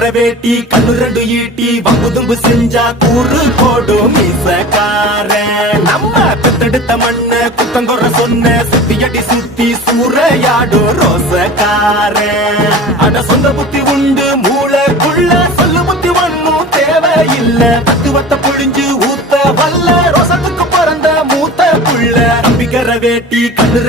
நம்பிக்கர வேட்டி கண்ணு ரெண்டு ஈட்டி வம்புதும்பு செஞ்சா கூறு போடும் மீசக்காரன். நம்ம பெத்தெடுத்த மண்ண குத்தங்கொற சொன்ன சுத்தியடி சுத்தி சூறையாடும் ரோசக்காரன். அட சொந்த புத்தி உண்டு மூளைக்குள்ள சொல்லு புத்தி ஒண்ணும் தேவையில்ல. தத்துவத்தை புழிஞ்சு ஊத்த வல்ல ரோசத்துக்கு பிறந்த மூத்த புள்ள. நம்பிக்கர வேட்டி கண்ணு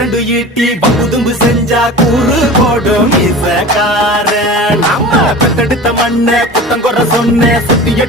ரெண்டு ஈட்டி வம்புதும்பு செஞ்சா கூறு போடும் மீசக்காரன். நம்ம பெத்தெடுத்த மண்ண குத்தங்கொற சொன்ன சுத்திய